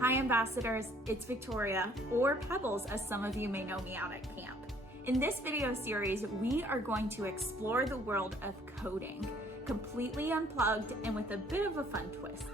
Hi Ambassadors, it's Victoria, or Pebbles as some of you may know me out at camp. In this video series, we are going to explore the world of coding, completely unplugged and with a bit of a fun twist.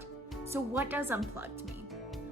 So what does unplugged mean?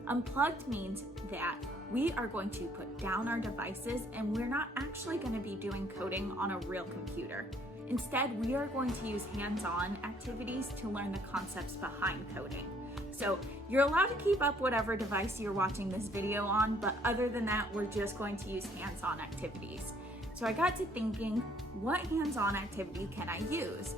Unplugged means that we are going to put down our devices and we're not actually going to be doing coding on a real computer. Instead, we are going to use hands-on activities to learn the concepts behind coding. So you're allowed to keep up whatever device you're watching this video on, but other than that, we're just going to use hands-on activities. So I got to thinking, what hands-on activity can I use?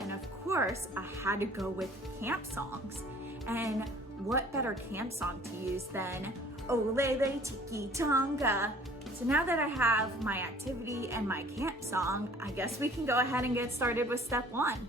And of course, I had to go with camp songs. And what better camp song to use than Olele Tiki Tonga? So now that I have my activity and my camp song, I guess we can go ahead and get started with step one.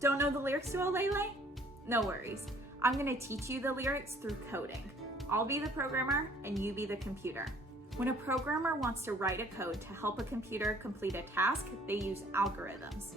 Don't know the lyrics to Olele? No worries. I'm gonna teach you the lyrics through coding. I'll be the programmer and you be the computer. When a programmer wants to write a code to help a computer complete a task, they use algorithms.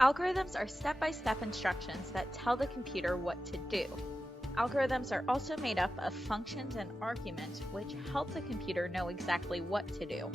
Algorithms are step-by-step instructions that tell the computer what to do. Algorithms are also made up of functions and arguments which help the computer know exactly what to do.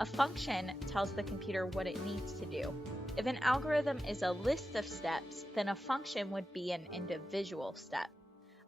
A function tells the computer what it needs to do. If an algorithm is a list of steps, then a function would be an individual step.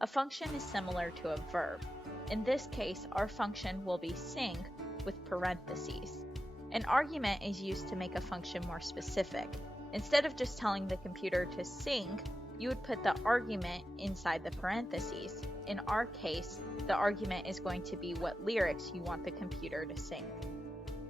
A function is similar to a verb. In this case, our function will be sing with parentheses. An argument is used to make a function more specific. Instead of just telling the computer to sing, you would put the argument inside the parentheses. In our case, the argument is going to be what lyrics you want the computer to sing.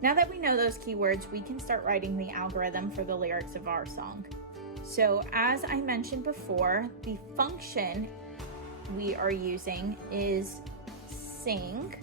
Now that we know those keywords, we can start writing the algorithm for the lyrics of our song. So as I mentioned before, the function we are using is sing,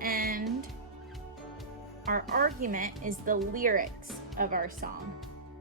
and our argument is the lyrics of our song.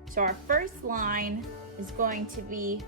So our first line is going to be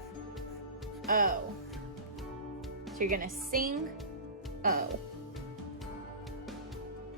oh. So you're gonna sing oh.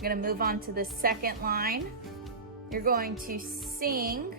I'm gonna move on to the second line. You're going to sing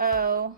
oh,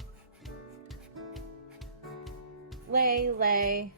lay.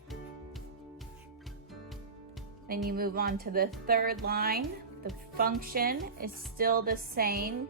Then you move on to the third line. The function is still the same.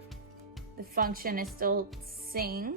The function is still sing.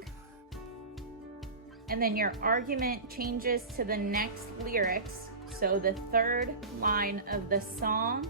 And then your argument changes to the next lyrics. So the third line of the song,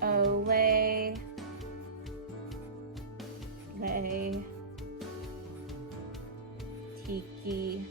Olay, lay, tiki,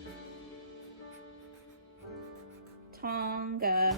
tonga.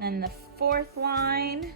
Then the fourth line,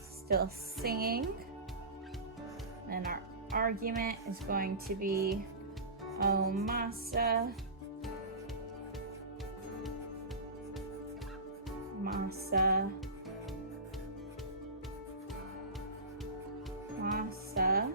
still singing. And our argument is going to be oh, masa, masa, masa.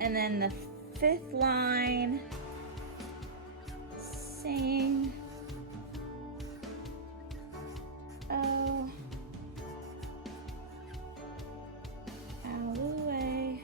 And then the fifth line, sing, oh, away.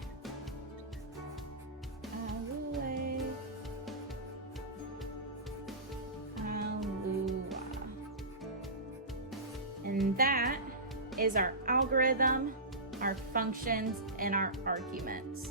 And that is our algorithm, our functions, and our arguments.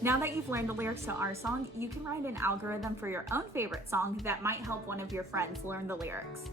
Now that you've learned the lyrics to our song, you can write an algorithm for your own favorite song that might help one of your friends learn the lyrics.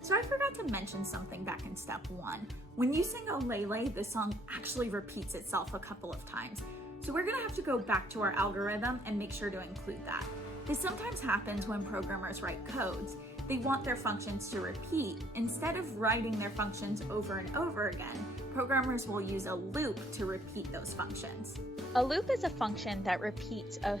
So I forgot to mention something back in step one. When you sing Olele, the song actually repeats itself a couple of times. So we're gonna have to go back to our algorithm and make sure to include that. This sometimes happens when programmers write codes. They want their functions to repeat. Instead of writing their functions over and over again, programmers will use a loop to repeat those functions. A loop is a function that repeats a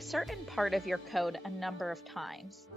certain part of your code a number of times.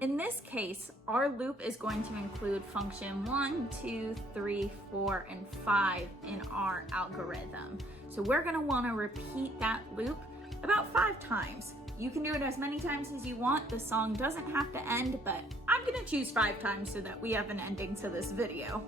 In this case, our loop is going to include function 1, 2, 3, 4, and 5 in our algorithm. So we're going to want to repeat that loop about 5 times. You can do it as many times as you want. The song doesn't have to end, but I'm gonna choose 5 times so that we have an ending to this video.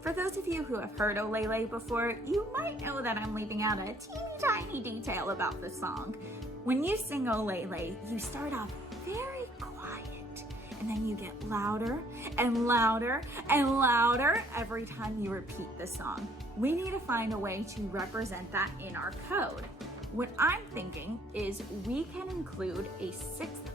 For those of you who have heard Olele before, you might know that I'm leaving out a teeny tiny detail about the song. When you sing Olele, you start off very quiet, and then you get louder and louder and louder every time you repeat the song. We need to find a way to represent that in our code. What I'm thinking is we can include a 6th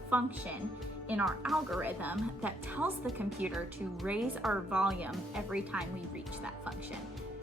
function in our algorithm that tells the computer to raise our volume every time we reach that function.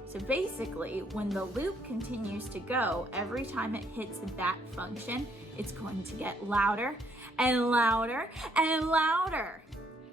So basically, when the loop continues to go, every time it hits that function, it's going to get louder and louder and louder.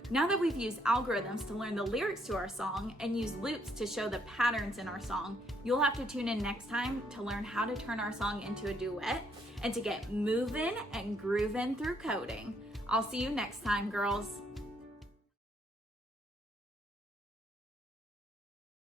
Now that we've used algorithms to learn the lyrics to our song and use loops to show the patterns in our song, you'll have to tune in next time to learn how to turn our song into a duet and to get moving and grooving through coding. I'll see you next time, girls.